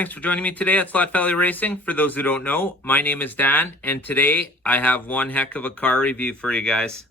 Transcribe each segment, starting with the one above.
Thanks for joining me today at Slot Valley Racing. For those who don't know, my name is Dan, and today I have one heck of a car review for you guys.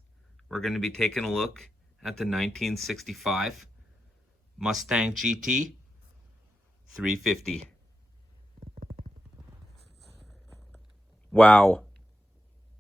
We're going to be taking a look at the 1965 Mustang GT350. Wow,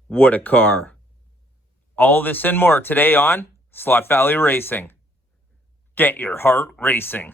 what a car. All this and more today on Slot Valley Racing. Get your heart racing.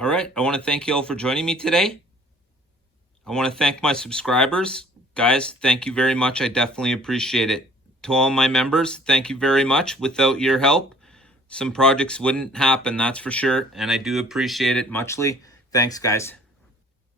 All right, I want to thank you all for joining me today. I want to thank my subscribers. Guys, thank you very much. I definitely appreciate it. To all my members, thank you very much. Without your help, some projects wouldn't happen, that's for sure, and I do appreciate it muchly. Thanks, guys.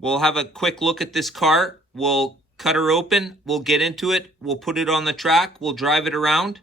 We'll have a quick look at this car. We'll cut her open. We'll get into it. We'll put it on the track. We'll drive it around.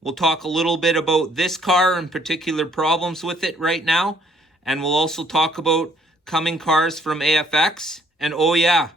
We'll talk a little bit about this car and particular problems with it right now. And we'll also talk about coming cars from AFX. And oh yeah,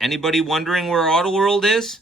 anybody wondering where Auto World is?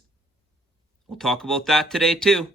We'll talk about that today too.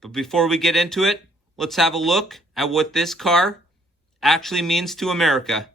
But before we get into it, let's have a look at what this car actually means to America.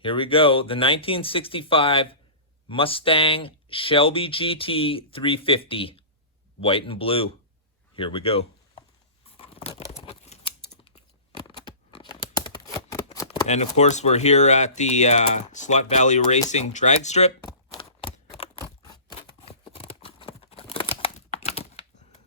Here we go, the 1965 Mustang Shelby GT350, white and blue. Here we go. And of course, we're here at the Slot Valley Racing drag strip.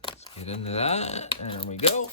Let's get into that. There we go.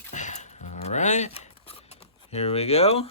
All right, here we go.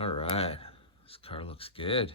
All right, this car looks good.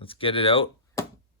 Let's get it out.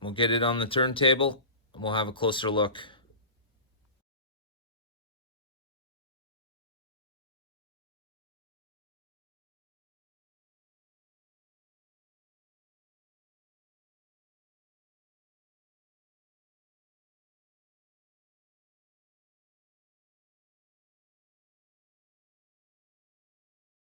We'll get it on the turntable and we'll have a closer look.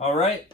All right.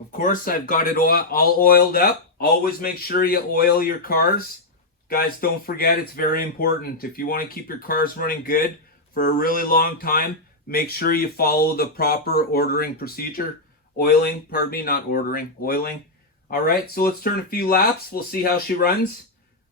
Of course, I've got it all oiled up. Always make sure you oil your cars. Guys, don't forget, it's very important. If you want to keep your cars running good for a really long time, make sure you follow the proper ordering procedure. Oiling, pardon me, not ordering, oiling. All right, so let's turn a few laps. We'll see how she runs.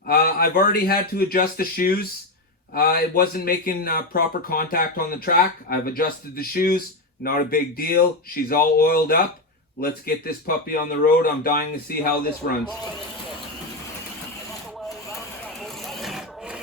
I've already had to adjust the shoes. It wasn't making proper contact on the track. I've adjusted the shoes. Not a big deal. She's all oiled up. Let's get this puppy on the road. I'm dying to see how this runs.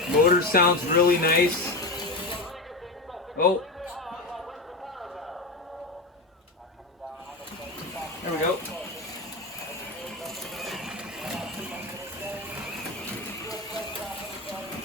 Motor sounds really nice. Oh. There we go.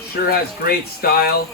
Sure has great style.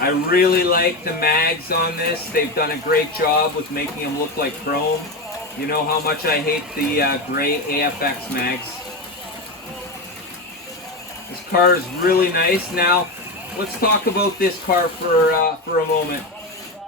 I really like the mags on this. They've done a great job with making them look like chrome. You know how much I hate the gray AFX mags. This car is really nice. Now, let's talk about this car for a moment.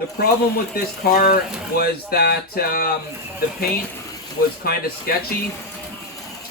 The problem with this car was that the paint was kind of sketchy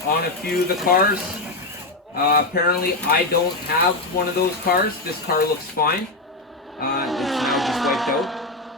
on a few of the cars. Apparently, I don't have one of those cars. This car looks fine. It's now just wiped out.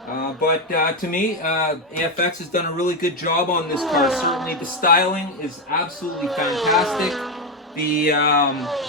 But to me, AFX has done a really good job on this car. Certainly the styling is absolutely fantastic. The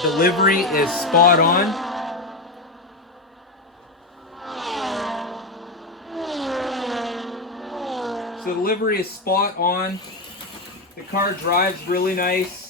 delivery is spot on. So the delivery is spot on. The car drives really nice.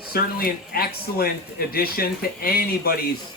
Certainly an excellent addition to anybody's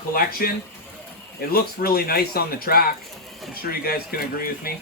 collection. It looks really nice on the track. I'm sure you guys can agree with me.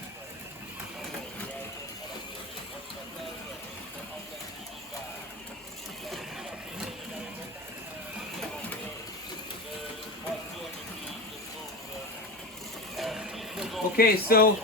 Okay, so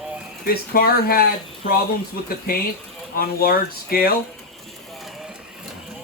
this car had problems with the paint on a large scale.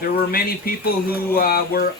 There were many people who were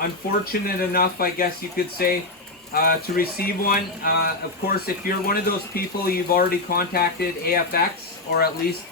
unfortunate enough, I guess you could say, to receive one. Of course, if you're one of those people, you've already contacted AFX, or at least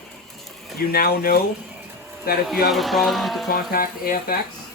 you now know that if you have a problem to contact AFX.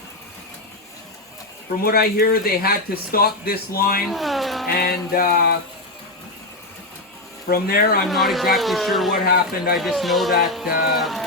From what I hear, they had to stop this line, and from there, I'm not exactly sure what happened. I just know that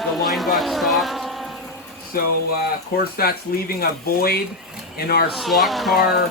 the line got stopped. So, of course, that's leaving a void in our slot car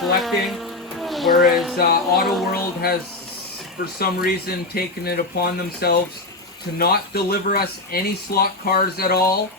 collecting, whereas Auto World has, for some reason, taken it upon themselves to not deliver us any slot cars at all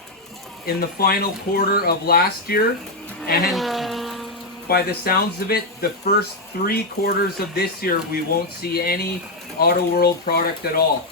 in the final quarter of last year. And by the sounds of it, the first 3 quarters of this year, we won't see any Auto World product at all.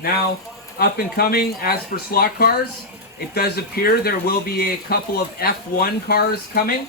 Now, up and coming, as for slot cars, it does appear there will be a couple of F1 cars coming.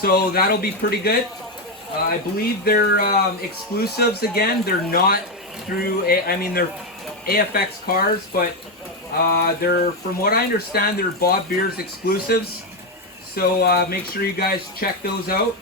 So that'll be pretty good. I believe they're exclusives again. They're not through, they're AFX cars, but they're, from what I understand, they're Bob Beers exclusives. So make sure you guys check those out.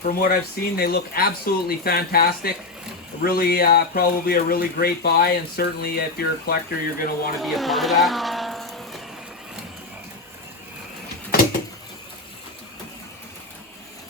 From what I've seen, they look absolutely fantastic. Really, probably a really great buy, and certainly if you're a collector, you're going to want to be a part of that.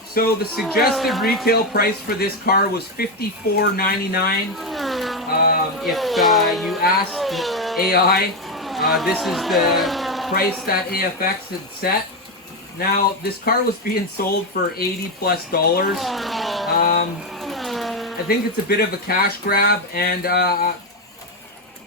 So the suggested retail price for this car was $54.99. If you asked AI, this is the price that AFX had set. Now, this car was being sold for $80+ dollars. I think it's a bit of a cash grab, and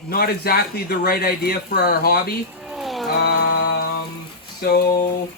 not exactly the right idea for our hobby. So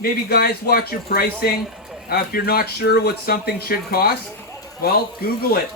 maybe, guys, watch your pricing. If you're not sure what something should cost, well, Google it.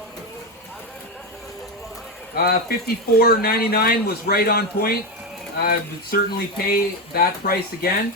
$54.99 was right on point. I would certainly pay that price again,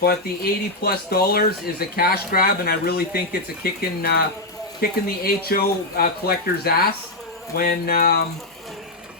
but the $80+ dollars is a cash grab, and I really think it's a kicking the HO collector's ass when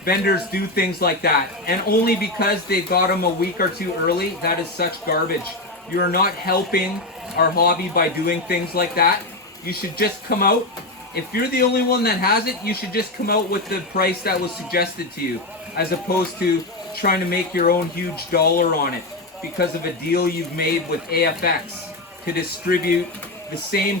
vendors do things like that, and only because they got them a week or 2 early. That is such garbage. You're not helping our hobby by doing things like that. You should just come out. If you're the only one that has it, you should just come out with the price that was suggested to you, as opposed to trying to make your own huge dollar on it because of a deal you've made with AFX to distribute the same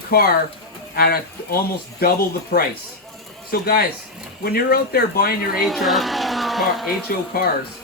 car at almost double the price. So guys, when you're out there buying your HO cars,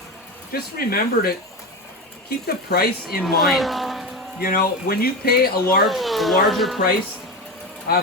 just remember to keep the price in mind. You know, when you pay a larger price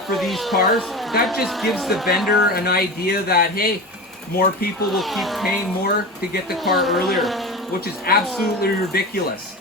for these cars, that just gives the vendor an idea that, hey, more people will keep paying more to get the car earlier, which is absolutely ridiculous.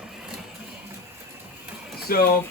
So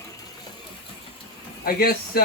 I guess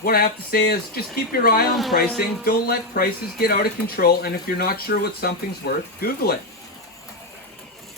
what I have to say is just keep your eye on pricing. Don't let prices get out of control. And if you're not sure what something's worth, Google it.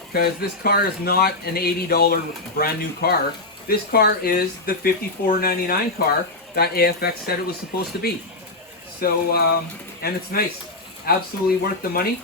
Because this car is not an $80 brand new car. This car is the $54.99 car that AFX said it was supposed to be. So, and it's nice. Absolutely worth the money.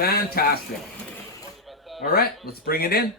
Fantastic. All right, let's bring it in.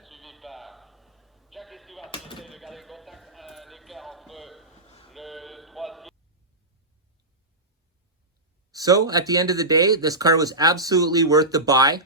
So at the end of the day, this car was absolutely worth the buy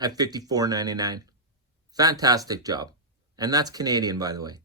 at $54.99. Fantastic job. And that's Canadian, by the way.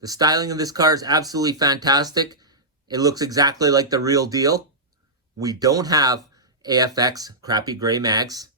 The styling of this car is absolutely fantastic. It looks exactly like the real deal. We don't have AFX crappy gray mags.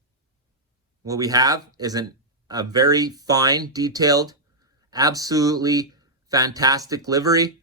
What we have is a very fine, detailed, absolutely fantastic livery.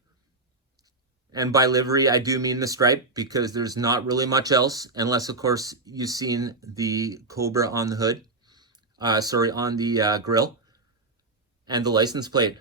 And by livery, I do mean the stripe, because there's not really much else, unless, of course, you've seen the Cobra on the hood. On the grill. And the license plate.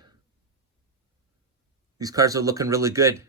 These cars are looking really good.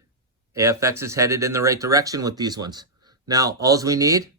AFX is headed in the right direction with these ones. Now, all we need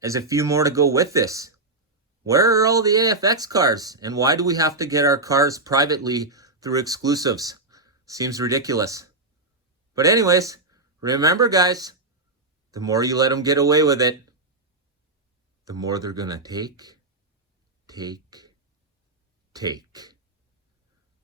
is a few more to go with this. Where are all the AFX cars? And why do we have to get our cars privately through exclusives? Seems ridiculous. But anyways, remember guys, the more you let them get away with it, the more they're gonna take.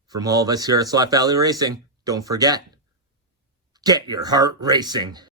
From all of us here at Slot Valley Racing, don't forget, get your heart racing.